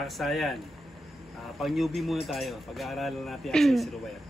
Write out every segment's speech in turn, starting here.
Kasayan, pang newbie muna tayo. Pag-aaralan natin accessory wire.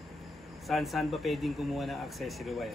Saan ba pwedeng kumuha ng accessory wire?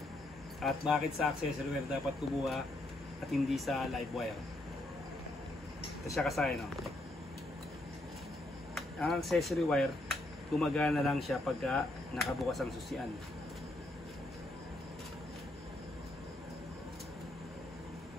At bakit sa accessory wire dapat kumuha at hindi sa live wire? Ito siya kasayan, no? Ang accessory wire, gumagana lang siya pagka nakabukas ang susian.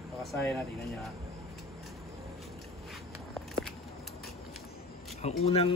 Ito kasayan natin, tingnan niya. Ang unang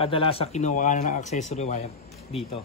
kadalasan kinuha ng accessory wire dito.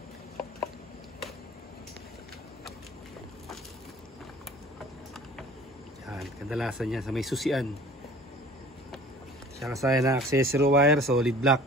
Yan, kadalasan yan sa may susian. Siya kasaya ng accessory wire, solid black.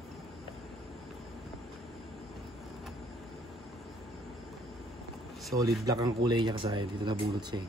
Solid black ang kulay niya kasaya. Dito nabulot siya.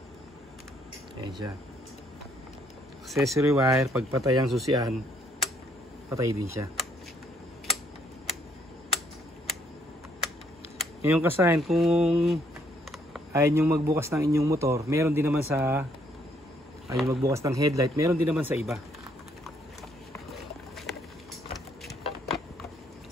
Ayan siya. Accessory wire, pagpatay ang susian, patay din siya. Ngayon kasayan, kung ayaw nyo magbukas ng inyong motor, meron din naman sa ayaw magbukas ng headlight, meron din naman sa iba.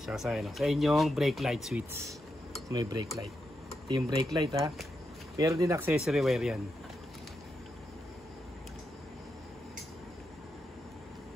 Siya kasayan, sa inyong brake light switch, may brake light. Ito yung brake light, ha. Meron din accessory wire yan.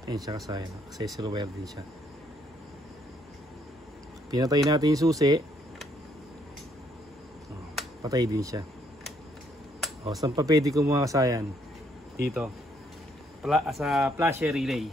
Ayan siya kasayan, accessory wire din siya. Pinatay natin yung susi, patay din siya. Saan pa pwede kumuha kasayan? Dito sa flasher relay.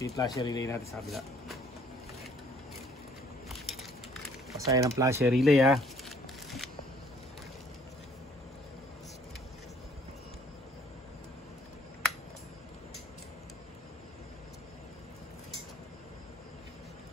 Yung flasher relay natin sa kabila. Kasayan ng flasher relay, ha.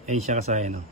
Ayan siya kasayan, no?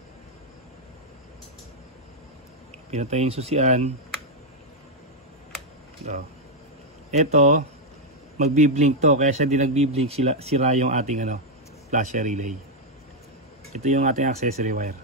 Pinatay yung susian. Ito, magbi-blink to. Kaya siya din nagbi-blink, sira yung ating flasher relay. Ito yung ating accessory wire.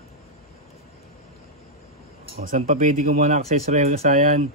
Saan pa pwede kumuha ng accessory wire kasayan?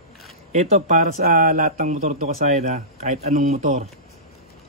Ito para sa lahat ng motor to kasayan, ha? Kahit anong motor.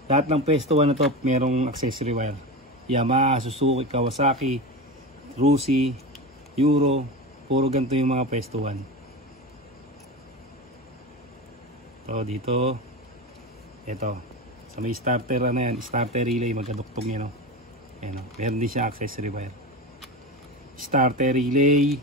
Lahat ng pwesto na to merong accessory wire. Yamaha, Suzuki, Kawasaki, Rusi, Euro, puro ganito yung mga pwestuhan. Dito, ito, sa may starter yan, starter relay, magkaduktong yan, meron din siya accessory wire. Starter relay,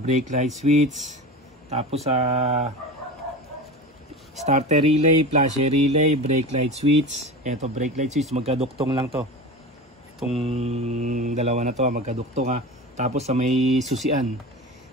brake light switch, tapos starter relay, flasher relay, brake light switch. Ito, brake light switch, magkaduktong lang to. Itong dalawa na to, magkaduktong, ha. Tapos sa may susian.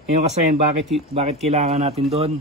Ngayon kasayan, bakit kailangan natin doon?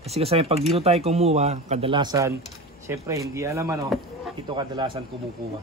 Kasi kasayan, pag dito tayo kumuha, kadalasan, syempre hindi alam dito kadalasan kumukuha.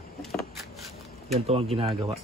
Ganito ang ginagawa.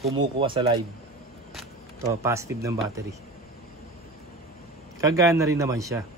Kumukuha sa live. Ito, positive ng battery. Kagana rin naman siya.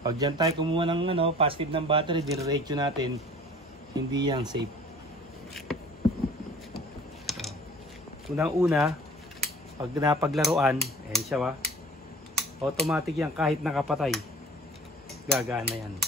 Pag dyan tayo kumuha ng positive ng battery, diretso natin, hindi yan safe. Unang-una, pag napaglaruan, ayan siya, automatic yan, kahit nakapatay, gagana yan.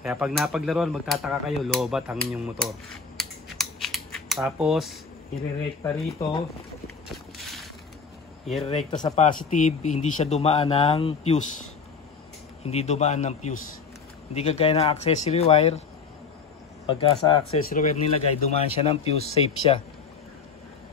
Kaya pag napaglaruan, magtataka kayo, lobat ang inyong motor. Tapos, irerekta rito, irerekta sa positive, hindi siya dumaan ng fuse. Hindi dumaan ng fuse. Hindi kagaya ng accessory wire, pagka sa accessory wire nilagay, dumaan siya ng fuse, safe siya.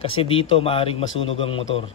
Kasi dito maaaring masunog ang motor.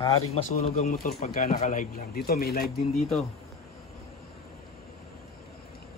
Maaaring masunog ang motor pagka naka-live lang. Dito may live din dito.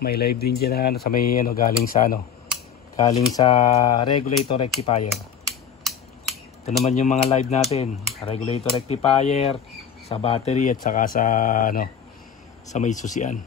May live din dyan sa may galing sa regulator rectifier. Ito naman yung mga live natin. Regulator rectifier, sa battery at saka sa may susian.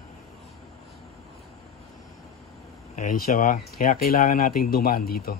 Ayan siya, kaya kailangan nating dumaan dito.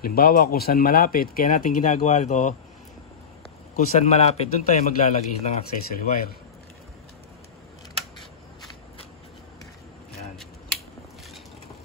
Halimbawa kung saan malapit, kaya natin ginagawa ito, kung saan malapit, doon tayo maglalagay ng accessory wire. Ayan.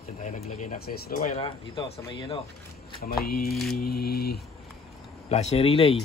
Diyan tayo naglagay ng accessory wire, ha. Dito sa may sa may flasher relay.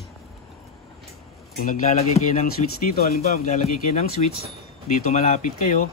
Kung naglalagay kayo ng switch dito, halimbawa maglalagay kayo ng switch, dito malapit kayo,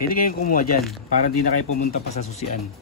Pwede kayong kumuha dyan para hindi na kayo pumunta pa sa susian.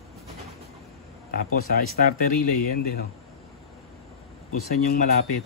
Tapos sa starter relay, yan din, oh. Kung saan yung malapit.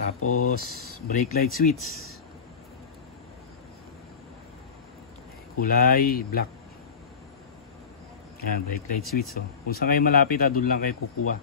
Tapos brake light switch. Kulay black. Yan, brake light switch, oh. Kung saan kayo malapit, doon lang kayo kukuha.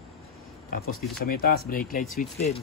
Tapos dito sa may taas, brake light switch din.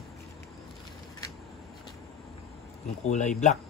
Yung kulay black.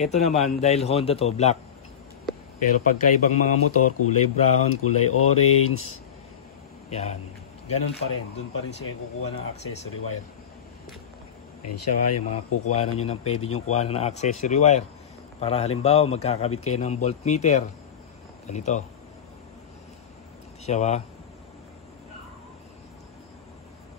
Ito naman, dahil Honda to, black. Pero pagka ibang mga motor, kulay brown, kulay orange. Yan. Ganun pa rin. Doon pa rin siya kukuha ng accessory wire. Ayan siya, yung mga kukuha nyo ng pwede nyo kuha ng accessory wire. Para halimbawa, magkakabit kayo ng voltmeter. Ganito. Siya ba?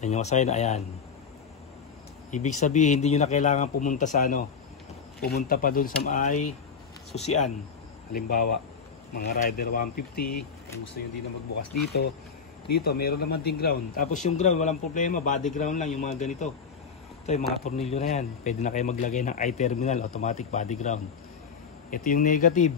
Yan yung sign, ayan. Ibig sabihin, hindi nyo na kailangan pumunta sa pumunta pa dun sa may susian. Halimbawa, mga rider 150, kung gusto nyo din na magbukas dito. Dito, meron naman din ground. Tapos yung ground, walang problema, body ground lang, yung mga ganito. Ito, yung mga tornilyo na yan. Pwede na kayo maglagay ng I-terminal, automatic body ground. Ito yung negative.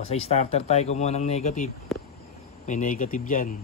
O, sa starter tayo kumuha ng negative. May negative dyan.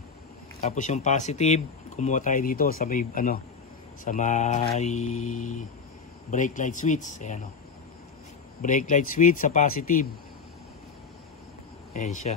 Tapos yung positive, kumuha tayo dito sa may sa may brake light switch. Ayan, brake light switch sa positive. Ayan siya.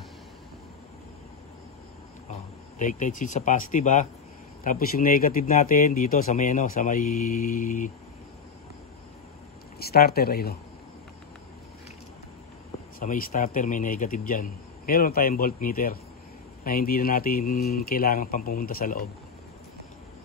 Brake light switch sa positive, ha. Tapos yung negative natin dito sa may sa may starter, ayun. Sa may starter may negative diyan. Meron tayong voltmeter na hindi na natin kailangan pang pumunta sa loob.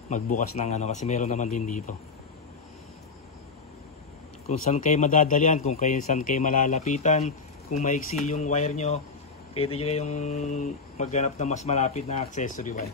Magbukas ng kasi meron naman din dito. Kung saan kayo madadalian, kung saan kayo malalapitan, kung maiksi yung wire nyo, pwede nyo kayong maghanap ng mas malapit na accessory wire.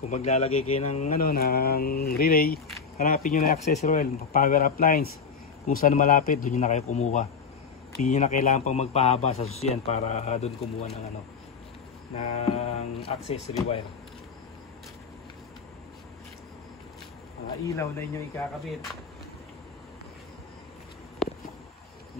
Kung maglalagay kayo ng ng relay, hanapin nyo na accessory wire, power up lines. Kung saan malapit, doon nyo na kayo kumuha. Hindi nyo na kailangan pang magpahaba sa susian para doon kumuha ng ng accessory wire. Mga ilaw na inyo ikakabit.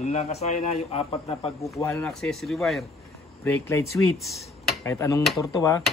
Doon lang kasaya na yung apat na pagkukuha ng accessory wire. Brake light switch, kahit anong motor to, ha.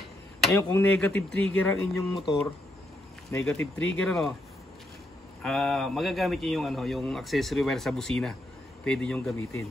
Ngayon kung negative trigger ang inyong motor, negative trigger magagamit nyo yung yung accessory wire sa busina. Pwede nyo gamitin.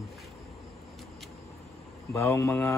Bawang mga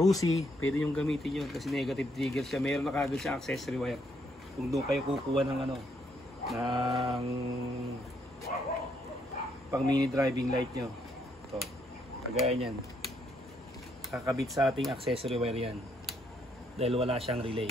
Rusi, pwede nyo gamitin yun kasi negative trigger siya. Meron na kagad siya accessory wire. Kung doon kayo kukuha ng ng pang mini driving light nyo. Ito, kagaya nyan. Kakabit sa ating accessory wire yan. Dahil wala siyang relay.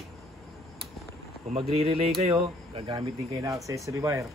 Kung magre-relay kayo, gagamit din kayo ng accessory wire.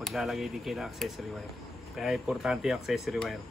Maglalagay din kayo ng accessory wire. Kaya importante yung accessory wire.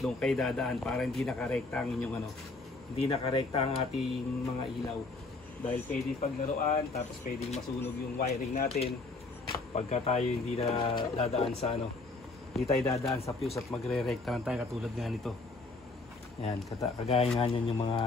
Doon kayo dadaan para hindi nakarekta ang inyong hindi nakarekta ang ating mga ilaw. Dahil pwede paglaruan, tapos pwedeng masunog yung wiring natin pagka tayo hindi na dadaan sa hindi tayo dadaan sa fuse at magre-rekta lang tayo katulad nga nito. Yan, kagaya nga yan yung mga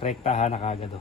rektahan na kagad.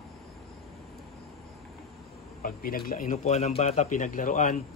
Pag inupuan ng bata, pinaglaruan,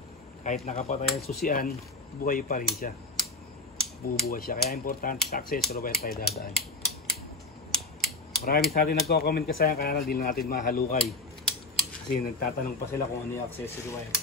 kahit nakapatay ang susian, buhay pa rin siya. Bubuhay siya. Kaya importante sa accessory wire tayo dadaan. Marami sa atin nagko-comment kasi kaya hindi na natin mahalukay. Kasi nagtatanong pa sila kung ano yung accessory wire.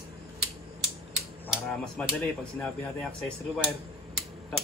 Para mas madali, pag sinabi natin yung accessory wire,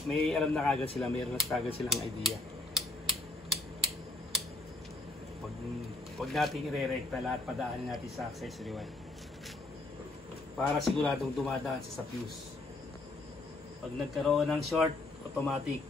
may alam na kagad sila, mayroon na kagad silang idea. Pag natin i-re-recta lahat, padaan natin sa accessory wire. Para siguradong dumadaan sa fuse. Pag nagkaroon ng short, automatic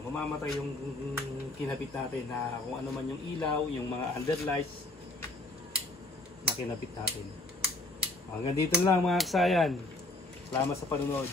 mamamatay yung kinapit natin na kung ano man yung ilaw, yung mga underlights na kinapit natin. Hanggang dito lang mga aksayan. Salamat sa panonood.